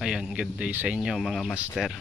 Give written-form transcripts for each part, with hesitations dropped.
Ayun, good day sa inyo mga master.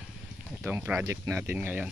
Ito ang project natin ngayon.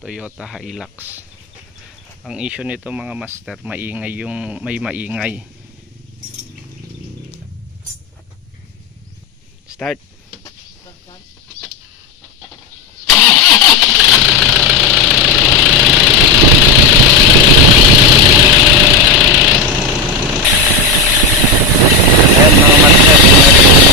Toyota Hilux. Ang issue nito mga master, maingay may maingay. Start.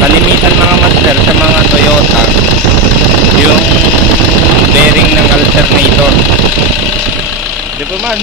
Kalimitan mga master sa mga Toyota yung bearing ng alternator, di ba man?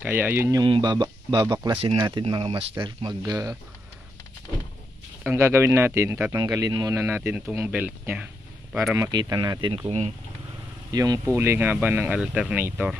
Kaya yun yung babaklasin natin mga master. Ang gagawin natin, tatanggalin muna natin tong belt nya para makita natin kung yung pulley nga ba ng alternator.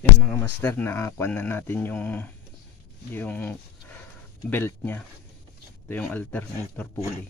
Yan mga master, naakuan na natin yung belt nya. Ito yung alternator pulley.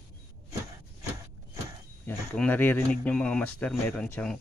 Yan, kung naririnig nyo mga master, meron siyang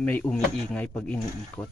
may umiingay pag iniikot.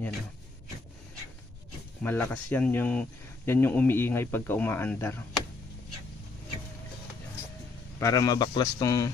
Yan o. Malakas yan yung umiingay pagka umaandar. Para mabaklas tong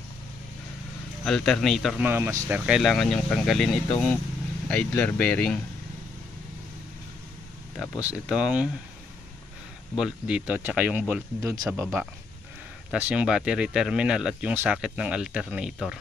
alternator mga master, kailangan yung tanggalin itong idler bearing, tapos itong bolt dito, tsaka yung bolt doon sa baba, tapos yung battery terminal at yung socket ng alternator.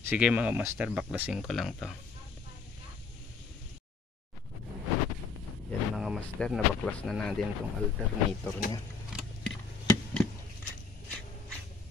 Sige mga master, baklasin ko lang to. Yan mga master, nabaklas na natin itong alternator nya.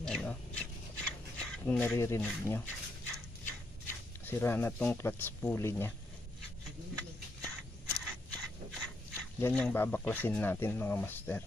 Yan o, kung naririnig nyo, sira na tong clutch pulley nya. Yan yung babaklasin natin mga master.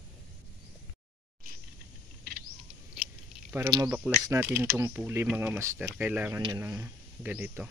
Para mabaklas natin tong pulley mga master, kailangan nyo ng ganito,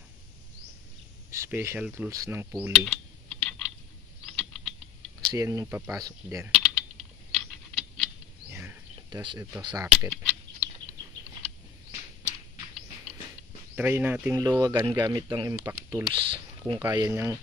special tools ng pulley, kasi yan yung papasok dyan. Yan. Tapos ito socket. Try nating luwagan gamit ng impact tools kung kaya niyang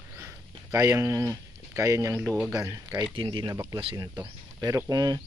luwagan kahit hindi nabaklasin to. Pero kung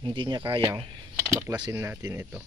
hindi niya kaya, baklasin natin ito.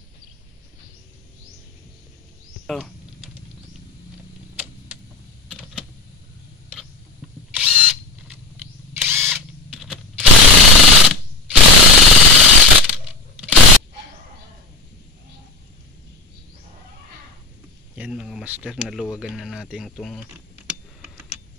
Yan mga master, naluwagan na natin itong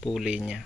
pulley nya.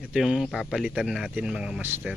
Ito yung papalitan natin mga master,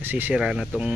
kasi sira na itong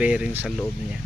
bearing sa loob nya.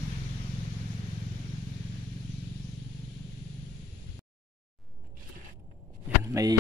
Yan, may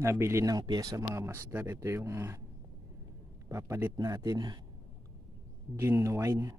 nabili ng pyesa mga master. Ito yung papalit natin, genuine.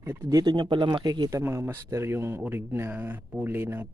Dito nyo pala makikita mga master yung orig na pulley ng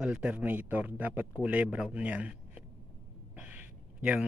alternator. Dapat kulay brown yan, yung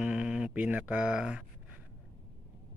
pinaka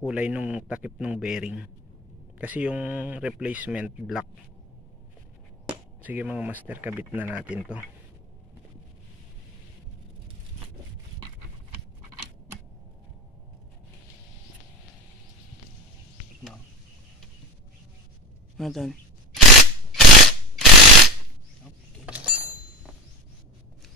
kulay nung takip ng bearing, kasi yung replacement black. Sige mga master, kabit na natin to. Matan.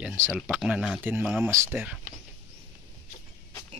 Yan, salpak na natin mga master.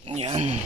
Yan.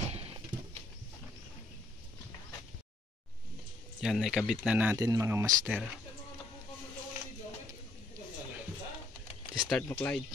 Yan, nakabit na natin mga master. Start mo Clyde.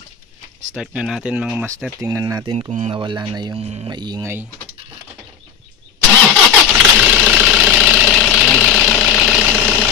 Start na natin mga master. Tingnan natin kung nawala na yung maingay.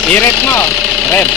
I-rev mo, rev.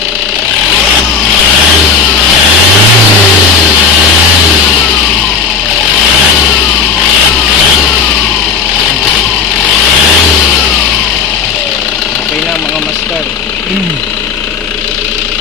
Okay na mga master.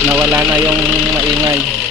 Nawala na yung maingay.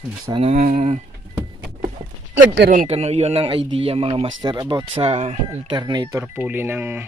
Sana nagkaroon ka yun ng idea mga master about sa alternator pulley ng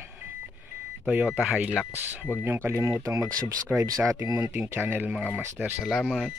Toyota Hilux. Huwag niyong kalimutang mag-subscribe sa ating munting channel mga master. Salamat.